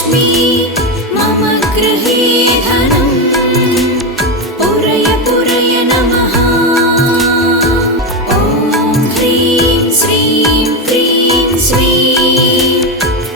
अष्टलक्ष्मी मम गृहे धनम् पूरय पूरय नमः। ॐ ह्रीं श्रीं क्रीं स्वीं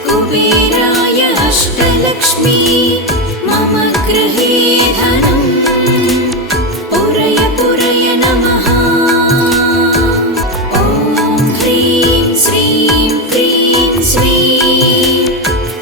कुबेराय अष्टलक्ष्मी मम गृहे धनम् पूरय पूरय नमः। ॐ ह्रीं श्रीं क्रीं स्वीं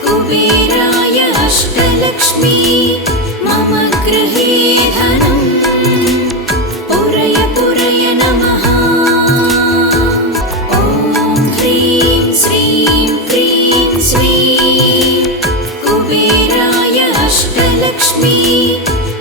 कुबेराय अष्टलक्ष्मी मम गृहे धनम् पूरय पूरय नमः। ॐ ह्रीं श्रीं क्रीं स्वीं कुबेराय अष्टलक्ष्मी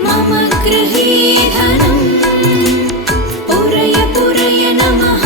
मम गृहे धनम् पूरय पूरय नमः।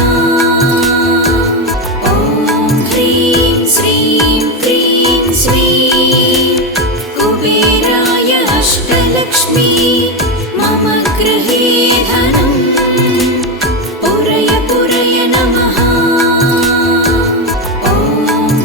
ॐ ह्रीं श्रीं क्रीं स्वीं कुबेराय अष्टलक्ष्मी मम गृहे धनम् पूरय पूरय नमः। ॐ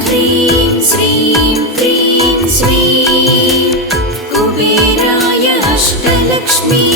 ह्रीं श्रीं क्रीं स्वीं कुबेराय अष्टलक्ष्मी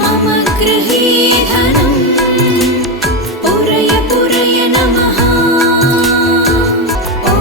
मम गृहे धनम् पूरय पूरय नमः। ॐ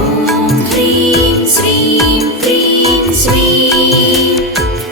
ह्रीं श्रीं क्रीं स्वीं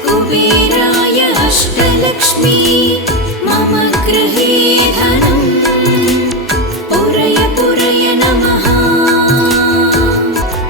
कुबेराय अष्टलक्ष्मी मम गृहे धनम् पूरय पूरय नमः।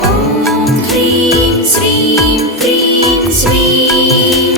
ॐ ह्रीं श्रीं क्रीं स्वीं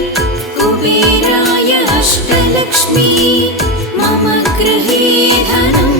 कुबेराय अष्टलक्ष्मी मम गृहे धनम्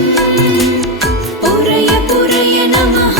पूरय पूरय नमः।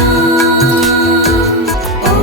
ॐ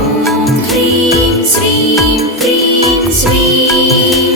ह्रीं श्रीं क्रीं स्वीं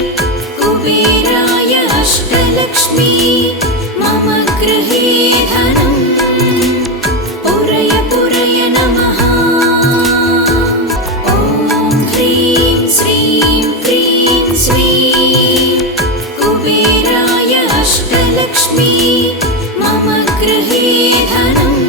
कुबेराय अष्टलक्ष्मी मम गृहे धनम् पूरय पूरय नमः। ॐ ह्रीं श्रीं क्रीं स्वीं कुबेराय अष्टलक्ष्मी मम गृहे धनम्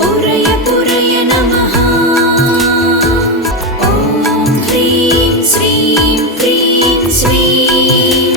पूरय पूरय नमः। ॐ ह्रीं श्रीं क्रीं स्वीं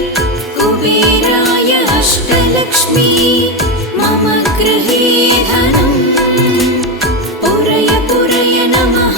कुबेराय अष्टलक्ष्मी मम गृहे धनम् पूरय पूरय नमः।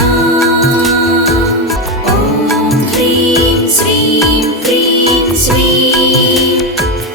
ॐ ह्रीं श्रीं क्रीं स्वीं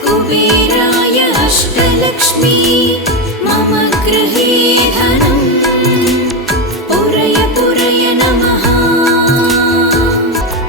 कुबेराय अष्टलक्ष्मी मम गृहे धनम् पूरय पूरय नमः।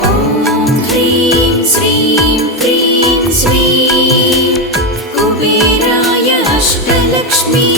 ॐ ह्रीं श्रीं क्रीं स्वीं कुबेराय अष्टलक्ष्मी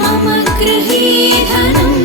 मम गृहे धनम्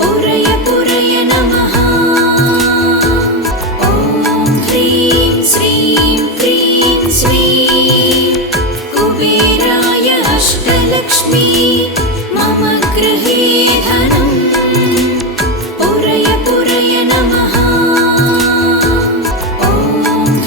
पूरय पूरय नमः। ॐ ह्रीं श्रीं क्रीं स्वीं कुबेराय अष्टलक्ष्मी मम गृहे धनम् पूरय पूरय नमः। ॐ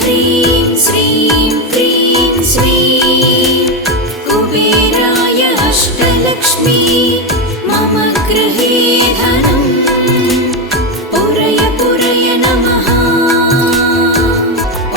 ह्रीं श्रीं क्रीं स्वीं कुबेराय अष्टलक्ष्मी मम गृहे धनम् पूरय पूरय नमः।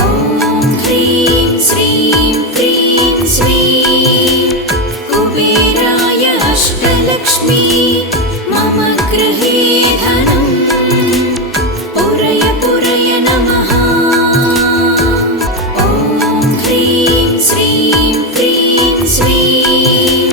ॐ ह्रीं श्रीं क्रीं स्वीं कुबेराय अष्टलक्ष्मी मम गृहे धनम् पूरय पूरय नमः। ॐ ह्रीं श्रीं क्रीं स्वीं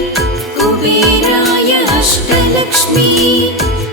कुबेराय अष्टलक्ष्मी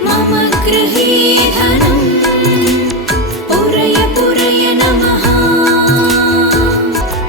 मम गृहे धनम् पूरय पूरय नमः।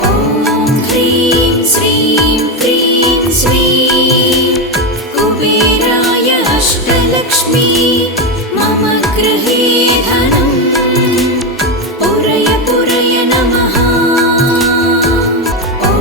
ॐ ह्रीं श्रीं क्रीं स्वीं कुबेराय अष्टलक्ष्मी मम गृहे धनम् पूरय पूरय नमः। ॐ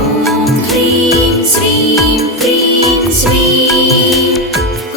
ह्रीं श्रीं क्रीं स्वीं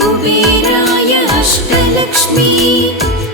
कुबेराय अष्टलक्ष्मी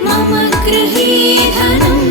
मम गृहे धनम्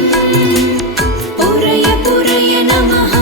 पूरय पूरय नमः।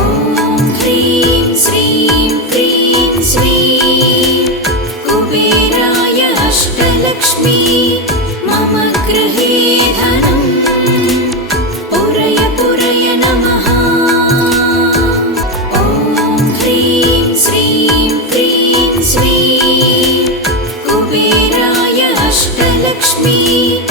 ॐ ह्रीं श्रीं क्रीं स्वीं कुबेराय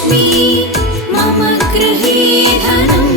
अष्टलक्ष्मी मम गृहे धनम्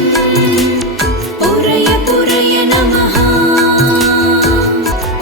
पुरय पुरय नमः।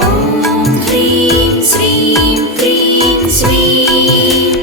ॐ ह्रीं श्रीं क्रीं श्रीं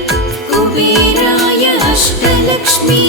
कुबेराय अष्टलक्ष्मी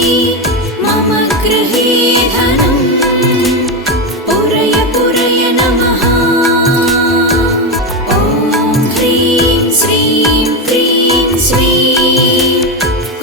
मम गृहे धनम् पुरय पुरय नमः। ॐ ह्रीं श्रीं क्रीं श्रीं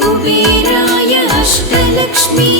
कुबेराय अष्टलक्ष्मी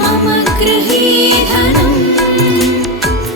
मम गृहे धनम्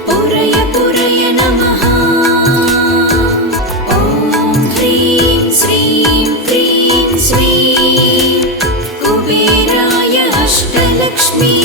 पुरय पुरय नमः। ॐ ह्रीं श्रीं क्रीं श्रीं कुबेराय अष्टलक्ष्मी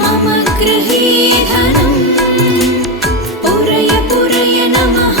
मम गृहे धनम् पुरय पुरय नमः।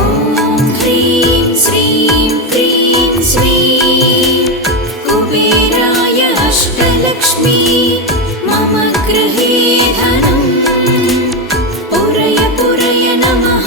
ॐ ह्रीं श्रीं क्रीं श्रीं कुबेराय अष्टलक्ष्मी मम गृहे धनम् पुरय पुरय नमः।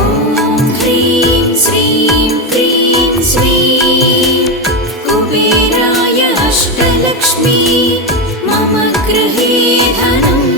ॐ ह्रीं श्रीं क्रीं श्रीं कुबेराय अष्टलक्ष्मी मम गृहे धनम्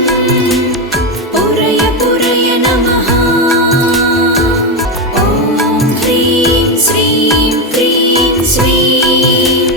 पुरय पुरय नमः। ॐ ह्रीं श्रीं क्रीं श्रीं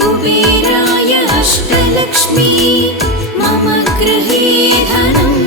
कुबेराय अष्टलक्ष्मी मम गृहे धनम्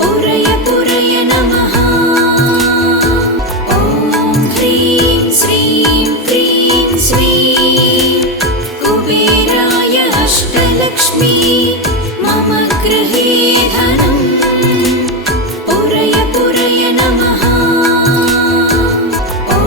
पुरय पुरय नमः। ॐ ह्रीं श्रीं क्रीं श्रीं कुबेराय अष्टलक्ष्मी मम गृहे धनम् पुरय पुरय नमः। ॐ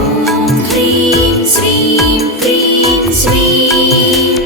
ह्रीं श्रीं क्रीं श्रीं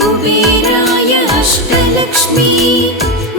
कुबेराय अष्टलक्ष्मी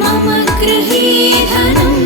मम गृहे धनम्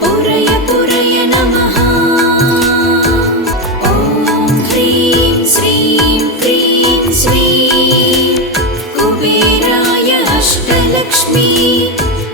पुरय पुरय नमः। ॐ ह्रीं श्रीं क्रीं श्रीं कुबेराय अष्टलक्ष्मी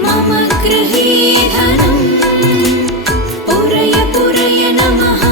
मम गृहे धनम् पुरय पुरय नमः।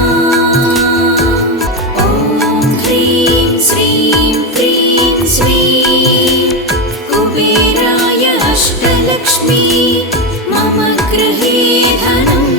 ॐ ह्रीं श्रीं क्रीं श्रीं कुबेराय अष्टलक्ष्मी मम गृहे धनम्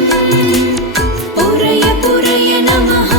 पुरय पुरय नमः।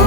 ॐ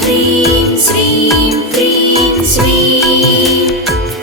ह्रीं श्रीं क्रीं श्रीं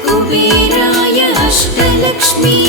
कुबेराय अष्टलक्ष्मी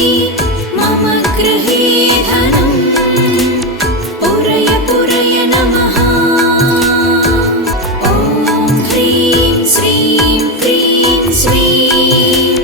मम गृहे धनम् पुरय पुरय नमः। ॐ ह्रीं श्रीं क्रीं श्रीं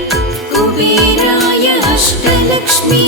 कुबेराय अष्टलक्ष्मी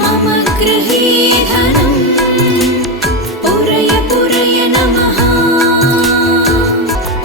मम गृहे धनम् पुरय पुरय नमः।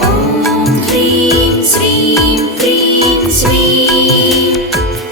ॐ ह्रीं श्रीं क्रीं श्रीं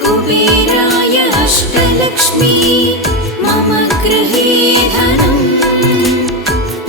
कुबेराय अष्टलक्ष्मी मम गृहे धनम्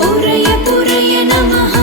पुरय पुरय नमः।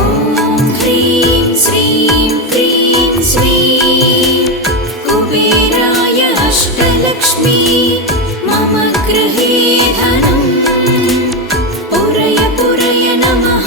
ॐ ह्रीं श्रीं क्रीं श्रीं कुबेराय अष्टलक्ष्मी मम गृहे धनम् पुरय पुरय नमः।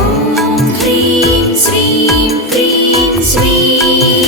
ॐ ह्रीं श्रीं क्रीं श्रीं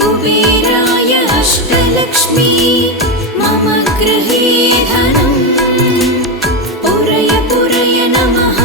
कुबेराय अष्टलक्ष्मी मम गृहे धनम् पुरय पुरय नमः।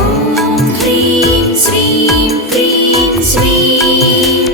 ॐ ह्रीं श्रीं क्रीं श्रीं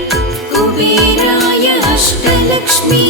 कुबेराय अष्टलक्ष्मी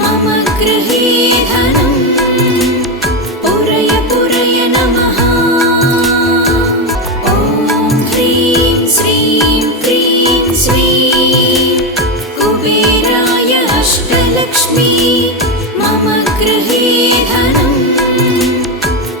मम गृहे धनम् पुरय पुरय नमः। ॐ ह्रीं श्रीं क्रीं श्रीं कुबेराय अष्टलक्ष्मी मम गृहे धनम्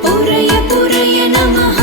पुरय पुरय नमः।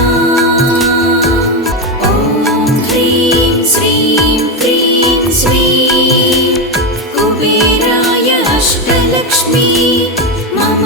ॐ ह्रीं श्रीं क्रीं श्रीं कुबेराय अष्टलक्ष्मी मम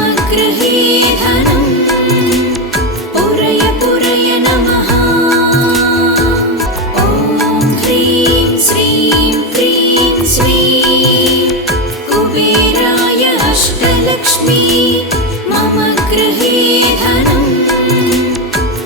अष्टलक्ष्मी मम गृहे धनं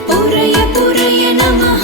पुरय पुरय नमः।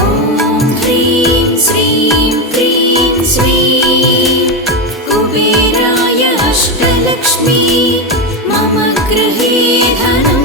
ॐ ह्रीं श्रीं क्रीं श्रीं कुबेराय अष्टलक्ष्मी मम गृहे धनं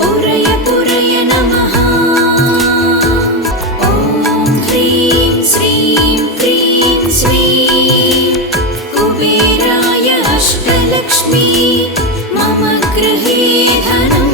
पुरय पुरय नमः। ॐ ह्रीं श्रीं क्रीं श्रीं कुबेराय अष्टलक्ष्मी मम गृहे धनं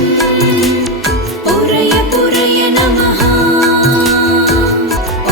पुरय पुरय नमः।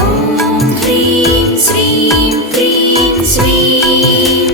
ॐ ह्रीं श्रीं क्रीं श्रीं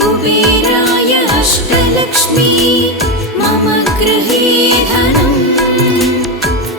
कुबेराय अष्टलक्ष्मी मम गृहे धनं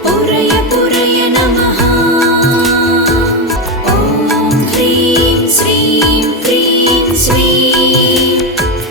पुरय पुरय नमः। ॐ ह्रीं श्रीं क्रीं श्रीं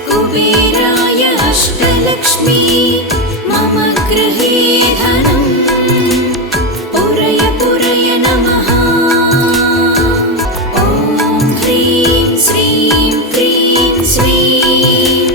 कुबेराय अष्टलक्ष्मी मम गृहे धनं पुरय पुरय नमः। ॐ ह्रीं श्रीं क्रीं श्रीं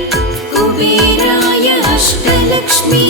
कुबेराय अष्टलक्ष्मी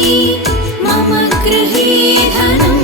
मम गृहे धनं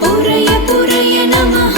पुरय पुरय नमः।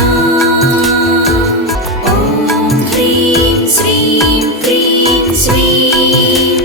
ॐ ह्रीं श्रीं क्रीं श्रीं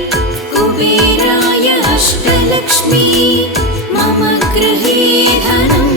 कुबेराय अष्टलक्ष्मी मम गृहे धनं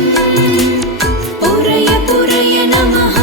पुरय पुरय नमः।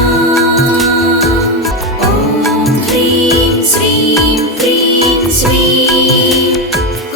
ॐ ह्रीं श्रीं क्रीं श्रीं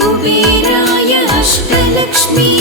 कुबेराय अष्टलक्ष्मी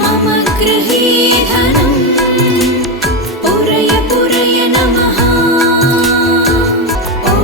मम गृहे धनं पुरय पुरय नमः। ॐ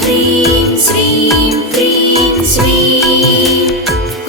ह्रीं श्रीं क्रीं श्रीं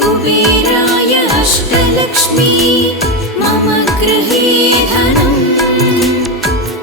कुबेराय अष्टलक्ष्मी मम गृहे धनं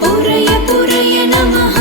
पुरय पुरय नमः।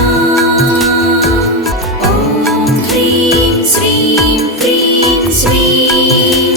ॐ ह्रीं श्रीं क्रीं श्रीं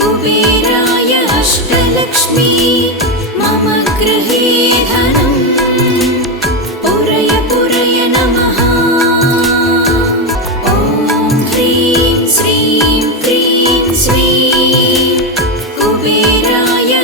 कुबेराय अष्टलक्ष्मी मम गृहे धनं पुरय पुरय नमः। ॐ ह्रीं श्रीं क्रीं श्रीं कुबेराय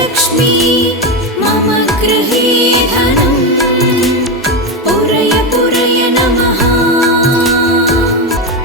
अष्टलक्ष्मी मम गृहे धनं पुरय पुरय नमः।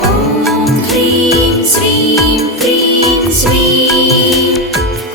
ॐ ह्रीं श्रीं क्रीं श्रीं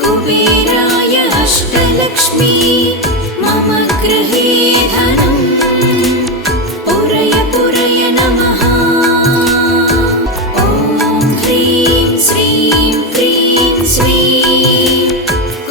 कुबेराय अष्टलक्ष्मी मम गृहे धनं पुरय पुरय नमः। ॐ ह्रीं श्रीं क्रीं श्रीं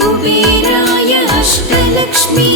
कुबेराय अष्टलक्ष्मी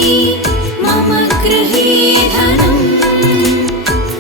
मम गृहे धनं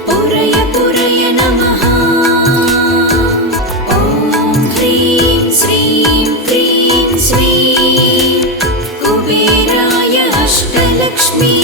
पुरय पुरय नमः। ॐ ह्रीं श्रीं क्रीं श्रीं कुबेराय अष्टलक्ष्मी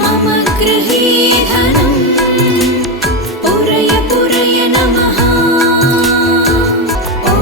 मम गृहे धनं पुरय पुरय नमः। ॐ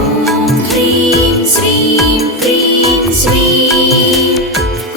ह्रीं श्रीं क्रीं श्रीं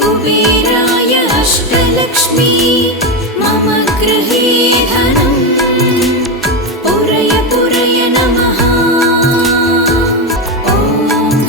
कुबेराय अष्टलक्ष्मी मम गृहे धनं पुरय पुरय नमः। ॐ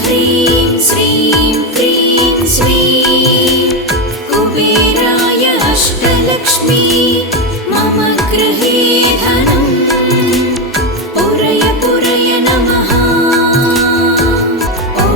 ह्रीं श्रीं क्रीं श्रीं कुबेराय अष्टलक्ष्मी मम गृहे धनं पुरय पुरय नमः। ॐ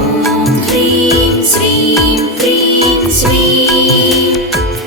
ह्रीं श्रीं क्रीं श्रीं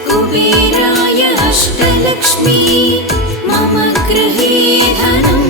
कुबेराय अष्टलक्ष्मी मम गृहे धनं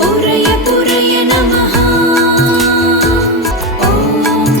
पुरय पुरय नमः। ॐ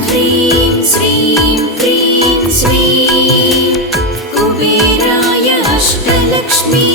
ह्रीं श्रीं क्रीं श्रीं कुबेराय अष्टलक्ष्मी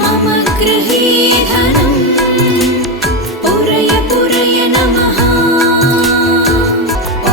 मम गृहे धनं पुरय पुरय नमः।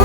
ॐ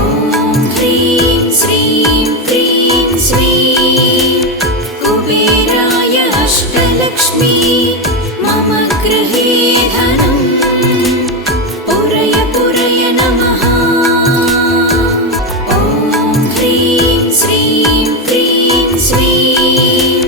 ह्रीं श्रीं क्रीं श्रीं कुबेराय अष्टलक्ष्मी मम गृहे धनं पुरय पुरय नमः। ॐ ह्रीं श्रीं क्रीं श्रीं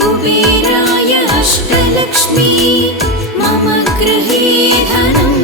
कुबेराय अष्टलक्ष्मी मम गृहे धनं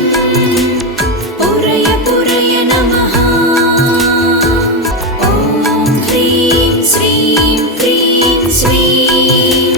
पुरय पुरय नमः। ॐ ह्रीं श्रीं क्रीं श्रीं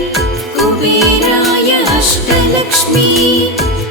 कुबेराय अष्टलक्ष्मी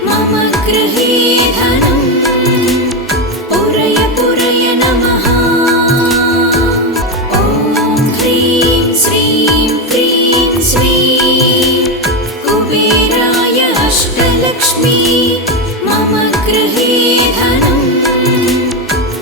मम गृहे धनं पुरय पुरय नमः। ॐ ह्रीं श्रीं क्रीं श्रीं कुबेराय अष्टलक्ष्मी मम गृहे धनं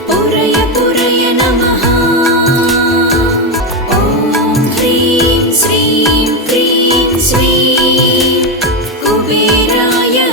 पुरय पुरय नमः। ॐ ह्रीं श्रीं क्रीं श्रीं कुबेराय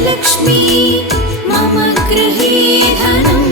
अष्टलक्ष्मी मम गृहे धनं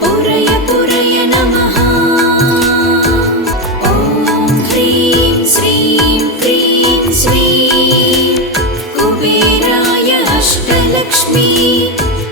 पुरय पुरय नमः। ॐ ह्रीं श्रीं क्रीं श्रीं कुबेराय अष्टलक्ष्मी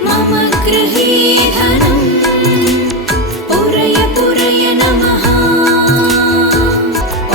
मम गृहे धनं पुरय पुरय नमः।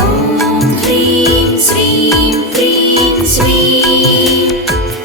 ॐ ह्रीं श्रीं क्रीं श्रीं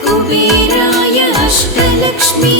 कुबेराय अष्टलक्ष्मी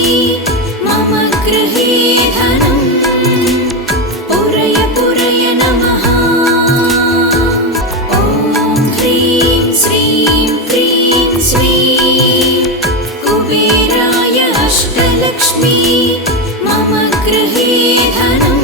मम गृहे धनं पुरय पुरय नमः। ॐ ह्रीं श्रीं क्रीं श्रीं कुबेराय अष्टलक्ष्मी मम गृहे धनं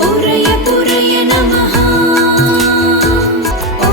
पुरय पुरय नमः। ॐ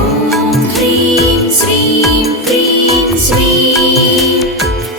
ह्रीं श्रीं क्रीं श्रीं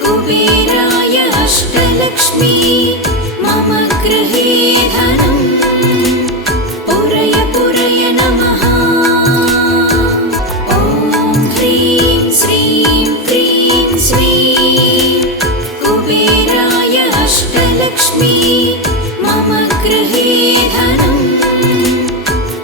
कुबेराय अष्टलक्ष्मी मम गृहे धनं पुरय पुरय नमः। ॐ ह्रीं श्रीं क्रीं श्रीं कुबेराय अष्टलक्ष्मी मम गृहे धनं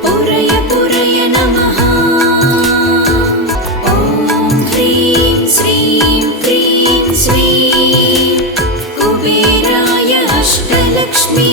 पुरय पुरय नमः। ॐ ह्रीं श्रीं क्रीं श्रीं कुबेराय अष्टलक्ष्मी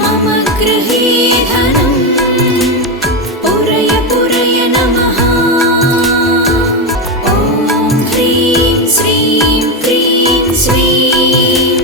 मम गृहे धनं पुरय पुरय नमः। ॐ ह्रीं श्रीं क्रीं श्रीं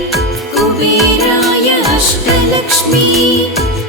कुबेराय अष्टलक्ष्मी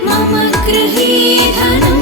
मम गृहे धनं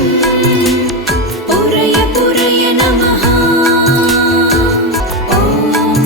पुरय पुरय नमः। ॐ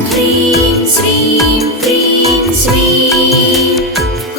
ह्रीं श्रीं क्रीं श्रीं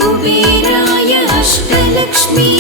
कुबेराय अष्टलक्ष्मी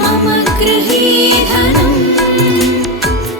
मम गृहे धनं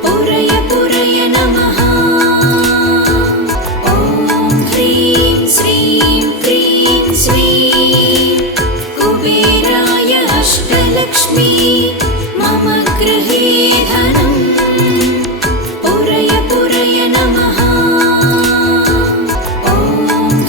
पुरय पुरय नमः। ॐ ह्रीं श्रीं क्रीं श्रीं कुबेराय अष्टलक्ष्मी मम गृहे धनं पुरय पुरय नमः। ॐ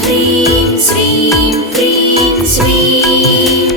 ह्रीं श्रीं क्रीं श्रीं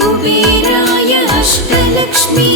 कुबेराय अष्टलक्ष्मी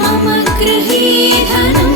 मम गृहे धनं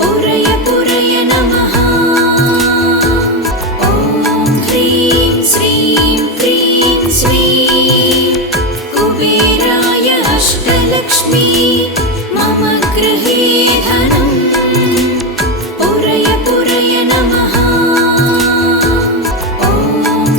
पुरय पुरय नमः। ॐ ह्रीं श्रीं क्रीं श्रीं कुबेराय अष्टलक्ष्मी मम गृहे धनं पुरय पुरय नमः। ॐ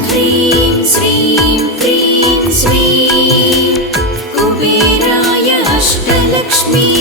ह्रीं श्रीं क्रीं श्रीं कुबेराय अष्टलक्ष्मी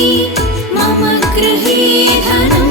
मम गृहे धनं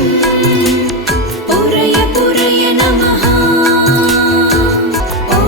पुरय पुरय नमः। ॐ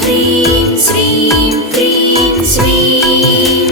ह्रीं श्रीं क्रीं श्रीं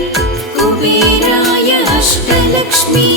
कुबेराय अष्टलक्ष्मी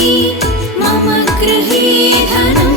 मम गृहे धनं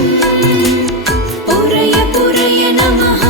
पुरय पुरय नमः।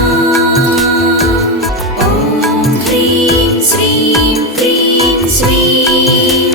ॐ ह्रीं श्रीं क्रीं श्रीं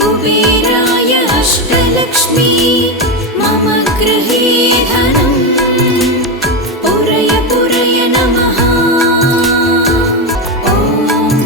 कुबेराय अष्टलक्ष्मी मम गृहे धनं पुरय पुरय नमः। ॐ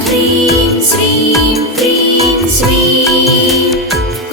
ह्रीं श्रीं क्रीं श्रीं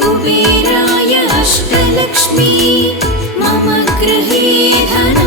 कुबेराय अष्टलक्ष्मी मम गृहे धनं